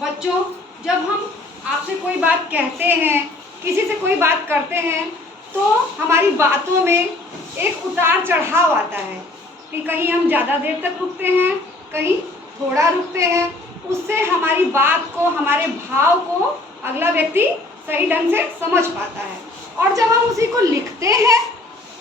बच्चों, जब हम आपसे कोई बात कहते हैं, किसी से कोई बात करते हैं, तो हमारी बातों में एक उतार चढ़ाव आता है कि कहीं हम ज़्यादा देर तक रुकते हैं, कहीं थोड़ा रुकते हैं। उससे हमारी बात को, हमारे भाव को अगला व्यक्ति सही ढंग से समझ पाता है। और जब हम उसी को लिखते हैं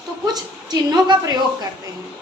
तो कुछ चिन्हों का प्रयोग करते हैं।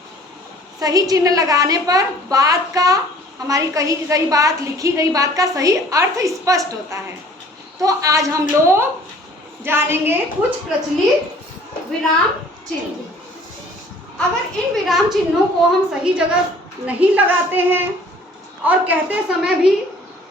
सही चिन्ह लगाने पर बात का, हमारी कही गई बात, लिखी गई बात का सही अर्थ स्पष्ट होता है। तो आज हम लोग जानेंगे कुछ प्रचलित विराम चिन्ह। अगर इन विराम चिन्हों को हम सही जगह नहीं लगाते हैं और कहते समय भी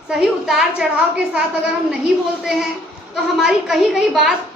सही उतार चढ़ाव के साथ अगर हम नहीं बोलते हैं, तो हमारी कही गई बात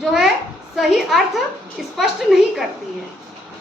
जो है सही अर्थ स्पष्ट नहीं करती है।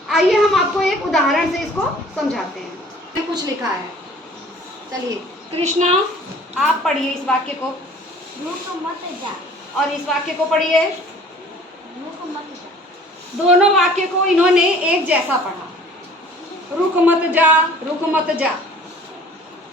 आइए हम आपको एक उदाहरण से इसको समझाते हैं। कुछ लिखा है, चलिए कृष्णा आप पढ़िए इस वाक्य को। रुक मत जा। और इस वाक्य को पढ़िए। रुक मत जा। दोनों वाक्य को इन्होंने एक जैसा पढ़ा। रुक मत जा, रुक मत जा,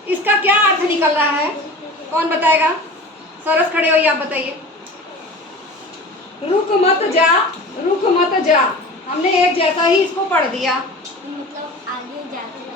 इसका क्या अर्थ निकल रहा है? कौन बताएगा? सरस खड़े होइए, आप बताइए। रुक मत जा, रुक मत जा, हमने एक जैसा ही इसको पढ़ दिया। मतलब आगे जाते।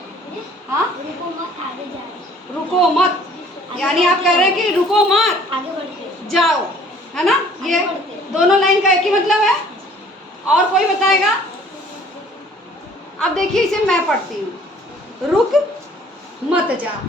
हाँ, रुको मत, आगे जाओ। रुको मत, यानी आप कह रहे हैं कि रुको मत, आगे बढ़ते जाओ, है ना? ये दोनों लाइन का एक ही मतलब है। और कोई बताएगा? अब देखिए, इसे मैं पढ़ती हूँ। रुक मत जा,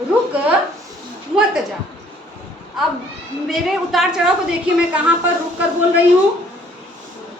रुक मत जा। अब मेरे उतार चढ़ाव को देखिए, मैं कहाँ पर रुक कर बोल रही हूँ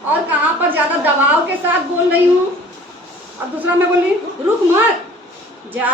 और कहाँ पर ज़्यादा दबाव के साथ बोल रही हूँ। और दूसरा मैं बोल रही हूँ रुक मत जा।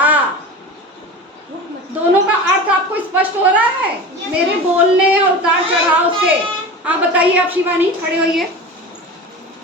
दोनों का अर्थ आपको स्पष्ट हो रहा है मेरे बोलने और उतार चढ़ाव से? हाँ बताइए आप शिवानी, खड़े होइए।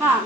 हाँ,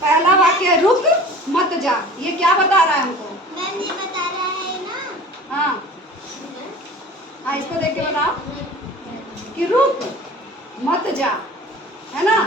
पहला वाक्य है रुक मत जा, ये क्या बता रहा है हमको? मैम ये बता रहा है ना। हाँ हाँ, इसको देख के बताओ कि रुक मत जा, है ना?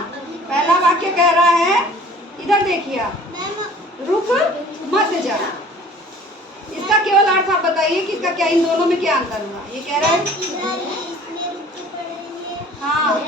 पहला वाक्य कह रहा है, इधर देखिए आप, रुक मत जा। इसका केवल अर्थ आप बताइए कि इसका क्या, इन दोनों में क्या अंतर हुआ? ये कह रहा है हाँ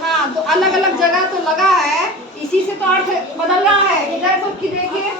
हाँ, तो अलग अलग जगह तो लगा है, इसी से तो अर्थ बदल रहा है। इधर तो की देखिए,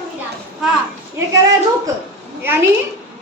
हाँ ये कह रहा है रुक, यानी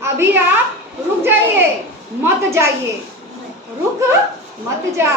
अभी आप रुक जाइए, मत जाइए, रुक मत जा।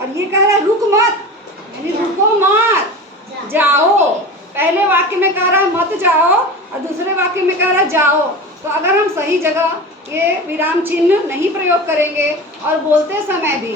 और ये कह रहा है रुक मत, यानी रुको मत, जाओ। पहले वाक्य में कह रहा है मत जाओ और दूसरे वाक्य में कह रहा है जाओ। तो अगर हम सही जगह ये विराम चिन्ह नहीं प्रयोग करेंगे और बोलते समय भी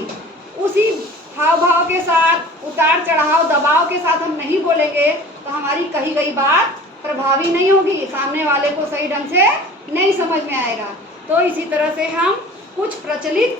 उसी हाव भाव के साथ, उतार चढ़ाव, दबाव के साथ हम नहीं बोलेंगे, तो हमारी कही गई बात प्रभावी नहीं होगी, सामने वाले को सही ढंग से नहीं समझ में आएगा। तो इसी तरह से हम कुछ प्रचलित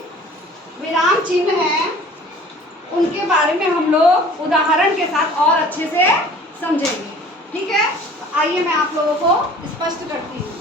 विराम चिन्ह हैं, उनके बारे में हम लोग उदाहरण के साथ और अच्छे से समझेंगे। ठीक है, तो आइए मैं आप लोगों को स्पष्ट करती हूँ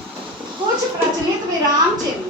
कुछ प्रचलित विराम चिन्ह।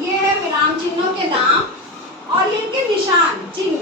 ये है विराम चिन्हों के नाम और इनके निशान चिन्ह,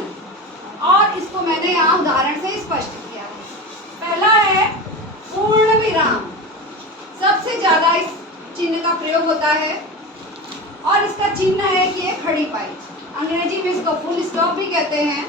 और इसको मैंने यहाँ उदाहरण से स्पष्ट किया है। पहला है पूर्ण विराम, सबसे ज्यादा इस चिन्ह का प्रयोग होता है और इसका चिन्ह है कि एक खड़ी पाई, अंग्रेजी में इसको फुल स्टॉप भी कहते हैं।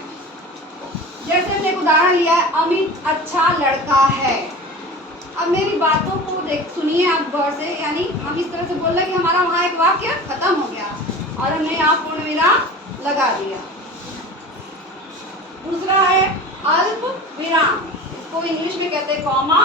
जैसे हमने एक उदाहरण लिया है, अमित अच्छा लड़का है। अब मेरी बातों को सुनिए आप गौर से, यानी हम इस तरह से बोल रहे हैं कि हमारा वहाँ एक वाक्य खत्म हो गया और हमने यहाँ पूर्ण विराम लगा दिया। दूसरा है अल्प विराम, इसको इंग्लिश में कहते हैं कॉमा,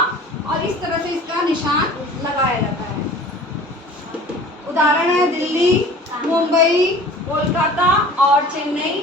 और इस तरह से इसका निशान लगाया जाता है। उदाहरण है दिल्ली, मुंबई, कोलकाता और चेन्नई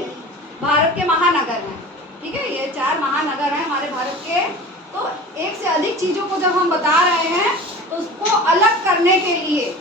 भारत के महानगर हैं। ठीक है, ये 4 महानगर हैं हमारे भारत के। तो एक से अधिक चीज़ों को जब हम बता रहे हैं तो उसको अलग करने के लिए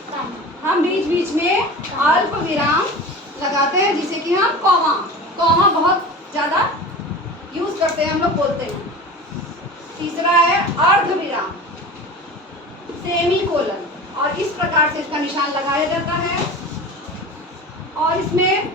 हम बीच बीच में अल्प विराम लगाते हैं, जिसे कि हम कॉमा बहुत ज़्यादा यूज़ करते हैं, हम लोग बोलते हैं। तीसरा है अर्ध विराम, सेमीकोलन, और इस प्रकार से इसका निशान लगाया जाता है। और इसमें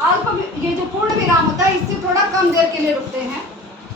अल्प, ये जो पूर्ण विराम होता है, इससे थोड़ा कम देर के लिए रुकते हैं।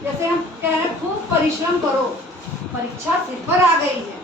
जैसे हम कह रहे हैं खूब परिश्रम करो, परीक्षा सिर पर आ गई है,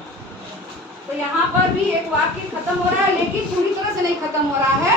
तो यहाँ पर भी एक वाक्य खत्म हो रहा है, लेकिन पूरी तरह से नहीं खत्म हो रहा है,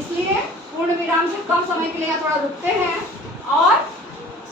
इसलिए पूर्ण विराम से कम समय के लिए यहाँ थोड़ा रुकते हैं और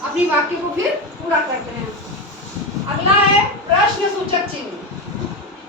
अपनी वाक्य को फिर पूरा करते हैं। अगला है प्रश्न सूचक चिन्ह,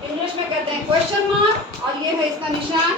इंग्लिश में कहते हैं क्वेश्चन मार्क, और ये है इसका निशान।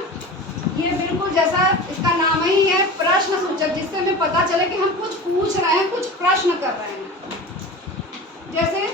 ये बिल्कुल जैसा इसका नाम ही है, प्रश्न सूचक, जिससे हमें पता चले कि हम कुछ पूछ रहे हैं, कुछ प्रश्न कर रहे हैं। जैसे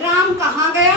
राम कहाँ गया,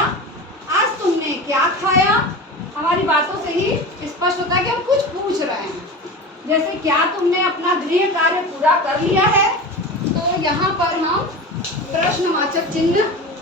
आज तुमने क्या खाया, हमारी बातों से ही स्पष्ट होता है कि हम कुछ पूछ रहे हैं। जैसे क्या तुमने अपना गृह कार्य पूरा कर लिया है, तो यहाँ पर हम प्रश्नवाचक चिन्ह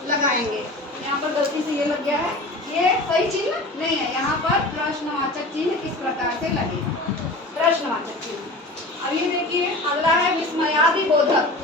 लगाएंगे। यहाँ पर गलती से ये लग गया है, ये सही चिन्ह नहीं है, यहाँ पर प्रश्नवाचक चिन्ह इस प्रकार से लगेगा, प्रश्नवाचक चिन्ह। अब ये देखिए अगला है विस्मयादि बोधक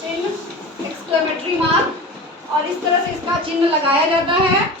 चिन्ह, एक्सक्लेमेटरी मार्क, और इस तरह से इसका चिन्ह लगाया जाता है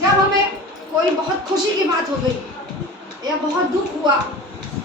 जब हमें कोई बहुत खुशी की बात हो गई या बहुत दुख हुआ,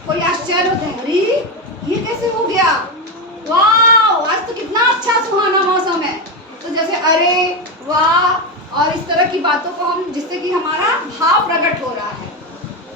कोई आश्चर्य होता है, अरे ये कैसे हो गया, वाह आज तो कितना अच्छा सुहाना मौसम है, तो जैसे अरे वाह और इस तरह की बातों को हम, जिससे कि हमारा भाव प्रकट हो रहा है,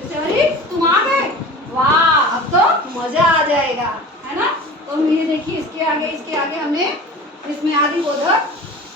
जैसे अरे तुम आ गए, वाह अब तो मजा आ जाएगा, है ना। तो ये देखिए इसके आगे हमने विस्मयादि बोधक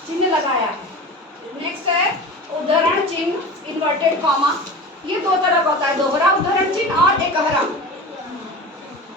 चिन्ह लगाया है। नेक्स्ट है उद्धरण चिन्ह, इन्वर्टेड कॉमा। ये दो तरह का होता है, दोहरा उद्धरण चिन्ह और एकहरा।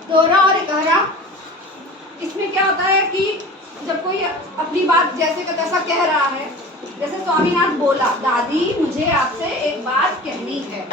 दोहरा और एकहरा, इसमें क्या होता है कि जब कोई अपनी बात जैसे का तैसा कह रहा है, जैसे स्वामीनाथ बोला, दादी मुझे आपसे एक बात कहनी है,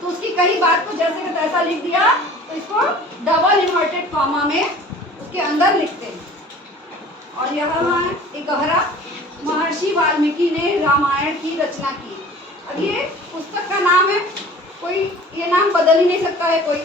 तो उसकी कई बात को जैसे का तैसा लिख दिया, तो इसको डबल इन्वर्टेड कॉमा में उसके अंदर लिखते हैं। और यहाँ है एकहरा, महर्षि वाल्मीकि ने रामायण की रचना की। अब ये पुस्तक का नाम है, कोई ये नाम बदल ही नहीं सकता है कोई,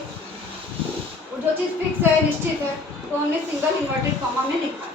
जो चीज़ फिक्स है, निश्चित है, तो हमने सिंगल इन्वर्टेड कॉमा में लिखा।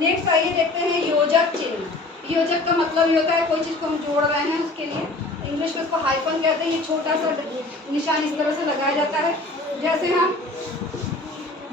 नेक्स्ट आइए देखते हैं योजक चिन्ह। योजक का मतलब ये होता है कोई चीज़ को हम जोड़ रहे हैं उसके लिए, इंग्लिश में इसको हाइफन कहते हैं। ये छोटा सा निशान इस तरह से लगाया जाता है, जैसे हम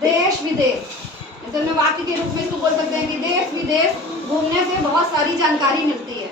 देश विदेश, जैसे हमने वाक्य के रूप में इसको बोल सकते हैं कि देश विदेश घूमने से बहुत सारी जानकारी मिलती है,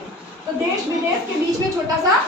तो देश विदेश के बीच में छोटा सा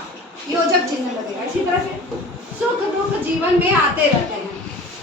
योजक चिन्ह लगेगा। इसी तरह से सुख दुख जीवन में आते रहते हैं,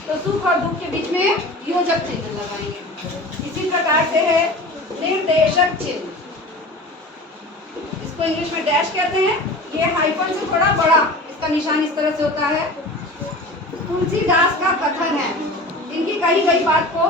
तो सुख और दुख के बीच में योजक चिन्ह लगाएंगे। इसी प्रकार से है निर्देशक चिन्ह, इसको इंग्लिश में डैश कहते हैं। ये हाइफन से थोड़ा बड़ा इसका निशान इस तरह से होता है। तुलसीदास का कथन है, इनकी कही गई बात को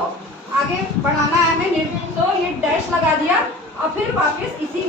आगे बढ़ाना है हमें, तो ये डैश लगा दिया और फिर वापस इसी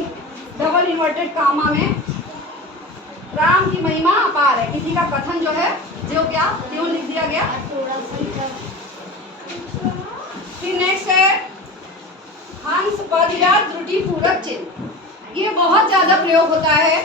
डबल इन्वर्टेड कॉमा में राम की महिमा अपार है, किसी का कथन जो है जो क्या क्यों लिख दिया गया। फिर नेक्स्ट है हंस पद या त्रुटि पूरक चिन्ह। ये बहुत ज्यादा प्रयोग होता है,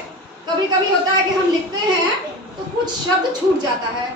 कभी कभी होता है कि हम लिखते हैं तो कुछ शब्द छूट जाता है,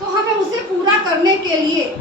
तो हमें उसे पूरा करने के लिए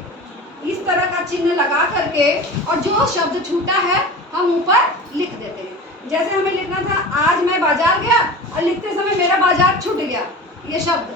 इस तरह का चिन्ह लगा करके और जो शब्द छूटा है हम ऊपर लिख देते हैं। जैसे हमें लिखना था आज मैं बाजार गया, और लिखते समय मेरा बाजार छूट गया ये शब्द,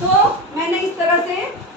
तो मैंने इस तरह से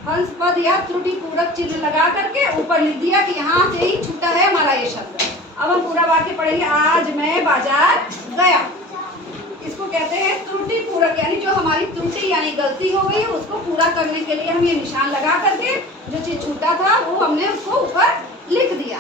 हंस पद या त्रुटि पूरक चिन्ह लगा करके ऊपर लिख दिया कि यहाँ से ही छूटा है हमारा ये शब्द। अब हम पूरा वाक्य पढ़ेंगे, आज मैं बाजार गया। इसको कहते हैं त्रुटि पूरक, यानी जो हमारी त्रुटि यानी गलती हो गई उसको पूरा करने के लिए हम ये निशान लगा करके जो चीज छूटा था वो हमने उसको ऊपर लिख दिया।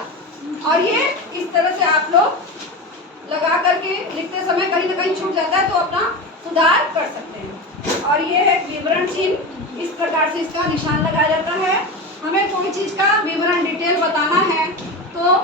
और ये इस तरह से आप लोग लगा करके लिखते समय कहीं ना कहीं छूट जाता है तो अपना सुधार कर सकते हैं। और ये है विवरण चिन्ह, इस प्रकार से इसका निशान लगाया जाता है। हमें कोई चीज का विवरण डिटेल बताना है तो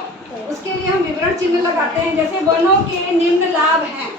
उसके लिए हम विवरण चिन्ह लगाते हैं, जैसे वनों के निम्न लाभ हैं,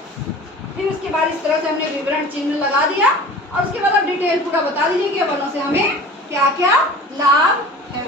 फिर उसके बाद इस तरह से हमने विवरण चिन्ह लगा दिया और उसके बाद आप डिटेल पूरा बता दीजिए कि वनों से हमें क्या क्या लाभ है।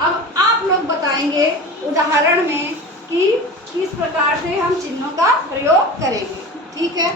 अब आप लोग बताएंगे उदाहरण में कि किस प्रकार से हम चिन्हों का प्रयोग करेंगे, ठीक है।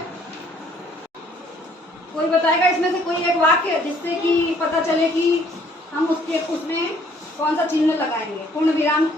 कोई बताएगा इसमें से कोई एक वाक्य जिससे कि पता चले कि हम उसमें कौन सा चिन्ह लगाएंगे। पूर्ण विराम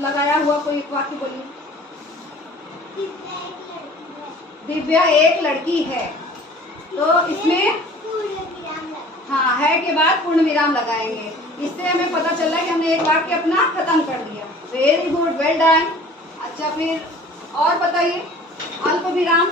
लगाया हुआ कोई एक वाक्य बोलिए। दिव्या एक लड़की है, तो इसमें हाँ है के बाद पूर्ण विराम लगाएंगे। इससे हमें पता चल रहा है कि हमने एक वाक्य अपना खत्म कर दिया। Very good, well done. अच्छा फिर और बताइए अल्प विराम,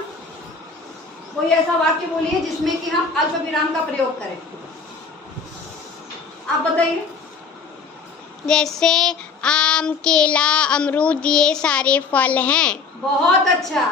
कोई ऐसा वाक्य बोलिए जिसमें कि हम अल्प विराम का प्रयोग करें। आप बताइए। जैसे आम, केला, अमरूद, ये सारे फल हैं। बहुत अच्छा।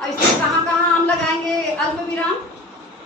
अब इसमें कहाँ कहाँ आम लगाएंगे अल्प विराम?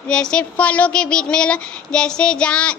जैसे फलों के बीच में, जैसे जहाँ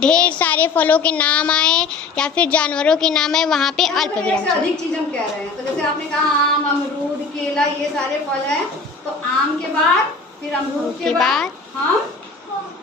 ढेर सारे फलों के नाम आए या फिर जानवरों के नाम आए, वहाँ पे अल्प विराम से अधिक चीज हम कह रहे हैं। तो जैसे आपने कहा आम, अमरूद, केला, ये सारे फल हैं, तो आम के बाद फिर अमरूद के बाद हम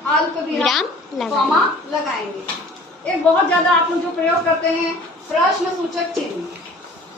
अल्प विराम कॉमा लगाएंगे। एक बहुत ज्यादा आप लोग जो प्रयोग करते हैं प्रश्न सूचक चिन्ह।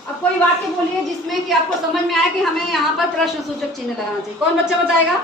अब कोई वाक्य बोलिए जिसमें कि आपको समझ में आए कि हमें यहाँ पर प्रश्न सूचक चिन्ह लगाना चाहिए। कौन बच्चा बताएगा?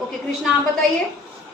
ओके कृष्णा, आप बताइए।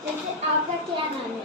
जैसे आपका क्या नाम है?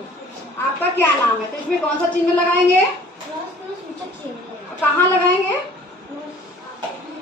आपका क्या नाम है, तो इसमें कौन सा चिन्ह लगाएंगे? प्रश्न सूचक चिन्ह। कहाँ लगाएंगे?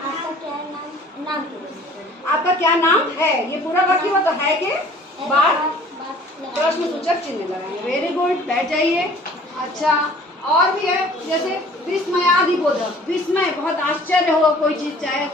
आपका क्या नाम आपका क्या नाम है, ये पूरा वाक्य हो तो है के बाद प्रश्न सूचक चिन्ह लगाएंगे। वेरी गुड, बैठ जाइए। अच्छा, और भी है जैसे विस्मयादिबोधक। विस्मय, बहुत आश्चर्य हो कोई चीज, चाहे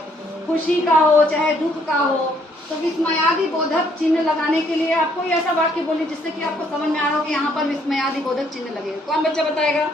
खुशी का हो चाहे दुख का हो, तो विस्मयादिबोधक चिन्ह लगाने के लिए आप कोई ऐसा वाक्य बोलिए जिससे कि आपको समझ में आ रहा हो कि यहाँ पर विस्मयादिबोधक चिन्ह लगेगा। कौन बच्चा बताएगा?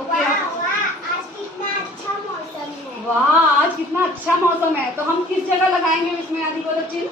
ओके। आज कितना अच्छा मौसम है। वाह, आज कितना अच्छा मौसम है, तो हम किस जगह लगाएंगे विस्मयादिबोधक चिन्ह?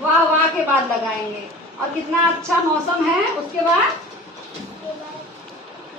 वाह वाह के बाद लगाएंगे। और कितना अच्छा मौसम है उसके बाद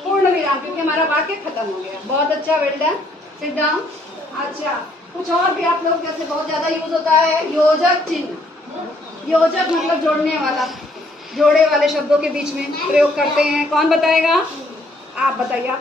पूर्ण विराम, क्योंकि हमारा वाक्य खत्म हो गया। बहुत अच्छा, वेल डन, सिट डाउन। अच्छा, कुछ और भी आप लोग जैसे बहुत ज्यादा यूज होता है योजक चिन्ह। योजक मतलब जोड़ने वाला, जोड़े वाले शब्दों के बीच में प्रयोग करते हैं। कौन बताएगा? आप बताइए।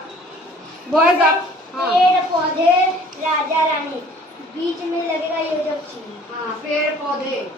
बॉयज आप। पेड़ पौधे, राजा रानी, बीच में लगेगा योजक चिन्ह। हाँ, पेड़ पौधे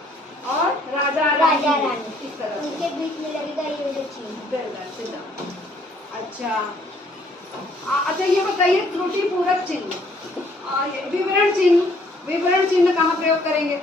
और राजा रानी, इस तरह से उनके बीच में लगेगा योजक चिन्ह। अच्छा अच्छा, ये बताइए त्रुटि पूरक चिन्ह और ये विवरण चिन्ह। विवरण चिन्ह कहाँ प्रयोग करेंगे?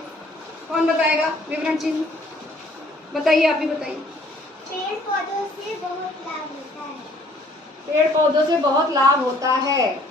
कौन बताएगा? विवरण चिन्ह बताइए, आप भी बताइए। पेड़ पौधों से बहुत लाभ होता है। पेड़ पौधों से बहुत लाभ होता है,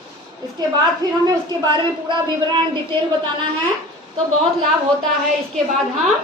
इसके बाद फिर हमें उसके बारे में पूरा विवरण डिटेल बताना है, तो बहुत लाभ होता है। इसके बाद हम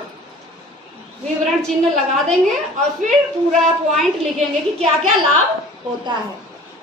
विवरण चिन्ह लगा देंगे और फिर पूरा पॉइंट लिखेंगे कि क्या क्या लाभ होता है।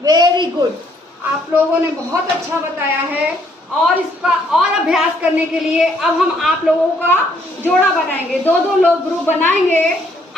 वेरी गुड, आप लोगों ने बहुत अच्छा बताया है। और इसका और अभ्यास करने के लिए अब हम आप लोगों का जोड़ा बनाएंगे। दो दो लोग ग्रुप बनाएंगे।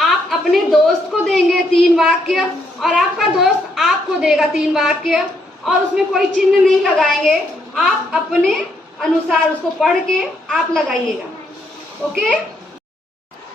आप अपने दोस्त को देंगे 3 वाक्य और आपका दोस्त आपको देगा 3 वाक्य, और उसमें कोई चिन्ह नहीं लगाएंगे। आप अपने अनुसार उसको पढ़ के आप लगाइएगा। ओके?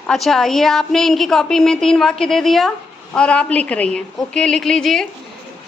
अच्छा, ये आपने इनकी कॉपी में 3 वाक्य दे दिया और आप लिख रही हैं। ओके, लिख लीजिए।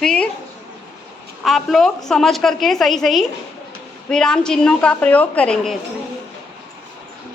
फिर आप लोग समझ करके सही सही विराम चिन्हों का प्रयोग करेंगे इसमें।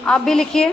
आप भी लिखिए।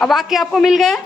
अब वाक्य आपको मिल गए?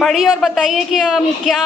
पढ़िए और बताइए कि हम क्या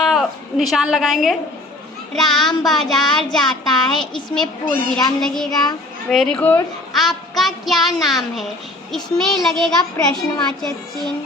निशान लगाएंगे। राम बाजार जाता है, इसमें पूर्ण विराम लगेगा। Very good. आपका क्या नाम है, इसमें लगेगा प्रश्नवाचक चिन्ह।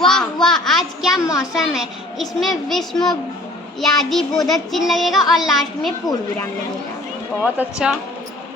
वाह वाह, आज क्या मौसम है, इसमें विस्मयादिबोधक चिन्ह लगेगा और लास्ट में पूर्ण विराम लगेगा। बहुत अच्छा,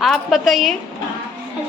आप बताइए।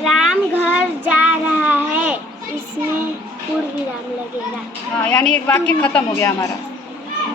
राम घर जा रहा है, इसमें पूर्ण विराम लगेगा। हाँ, यानी एक वाक्य खत्म हो गया हमारा।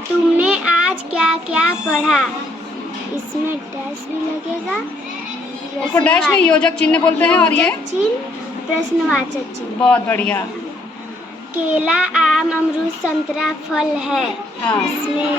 तुमने आज क्या क्या पढ़ा, इसमें डैश भी लगेगा। उसको डैश नहीं, योजक चिन्ह बोलते हैं। और ये चिन्ह प्रश्नवाचक चिन्ह। बहुत बढ़िया। केला, आम, अमरूद, संतरा फल है। हाँ, इसमें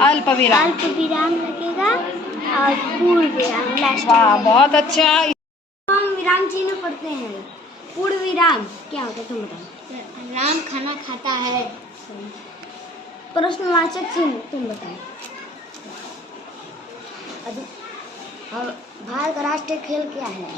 अल्प विराम लगेगा और पूर्ण विराम लास्ट। वाह, बहुत अच्छा। हम विराम चिन्ह पढ़ते हैं। पूर्ण विराम क्या होता है तुम बताओ। राम खाना खाता है। प्रश्नवाचक चिन्ह तुम बताओ। भारत का राष्ट्रीय खेल क्या है?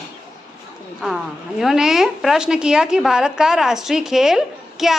हाँ, इन्होंने प्रश्न किया कि भारत का राष्ट्रीय खेल क्या।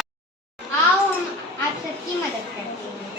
आओ हम आप सबकी मदद करते हैं।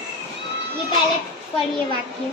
ये पहले पढ़िए वाक्य।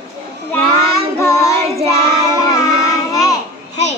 राम घर जा रहा है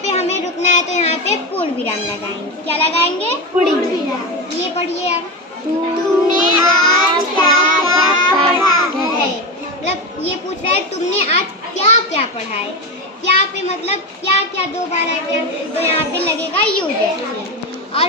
पे हमें रुकना है, तो यहाँ पे पूर्ण विराम लगाएंगे। क्या लगाएंगे? पूर्ण विराम। ये पढ़िए अब। तुमने आज क्या क्या पढ़ा है, मतलब ये पूछ सर तुमने आज क्या क्या पढ़ा है? क्या पे मतलब क्या क्या दो बार है तो यहाँ पे लगेगा यूज और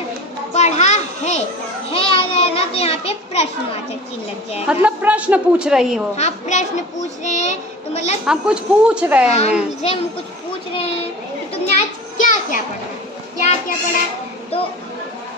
पढ़ा है आ जाएगा तो यहाँ पे प्रश्नवाचक चिन्ह लग जाएगा। मतलब प्रश्न पूछ रही हो। हाँ प्रश्न पूछ रहे हैं तो मतलब हम कुछ पूछ रहे हाँ, हैं। हमसे हम कुछ पूछ रहे हैं कि तुमने आज क्या क्या पढ़ा, क्या क्या पढ़ा, तो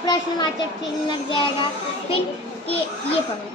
प्रश्नवाचक चिन्ह लग जाएगा। फिर ये पढ़ो,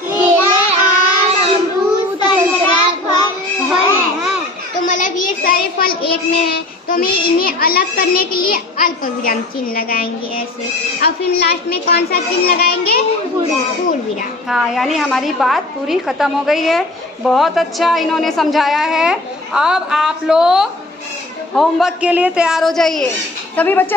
केले, आम, अमरूद, संतरा, फल है। तो मतलब ये सारे फल एक में हैं तो हमें इन्हें अलग करने के लिए अल्पविराम चिन्ह लगाएंगे ऐसे, और फिर लास्ट में कौन सा चिन्ह लगाएंगे? पूर्ण विराम। हाँ, यानी हमारी बात पूरी खत्म हो गई है। बहुत अच्छा इन्होंने समझाया है। अब आप लोग होमवर्क के लिए तैयार हो जाइए। सभी बच्चे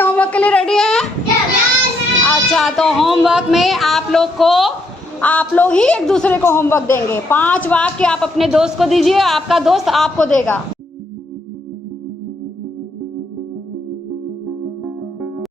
होमवर्क के लिए रेडी हैं? अच्छा, तो होमवर्क में आप लोग ही एक दूसरे को होमवर्क देंगे। 5 वाक्य आप अपने दोस्त को दीजिए, आपका दोस्त आपको देगा।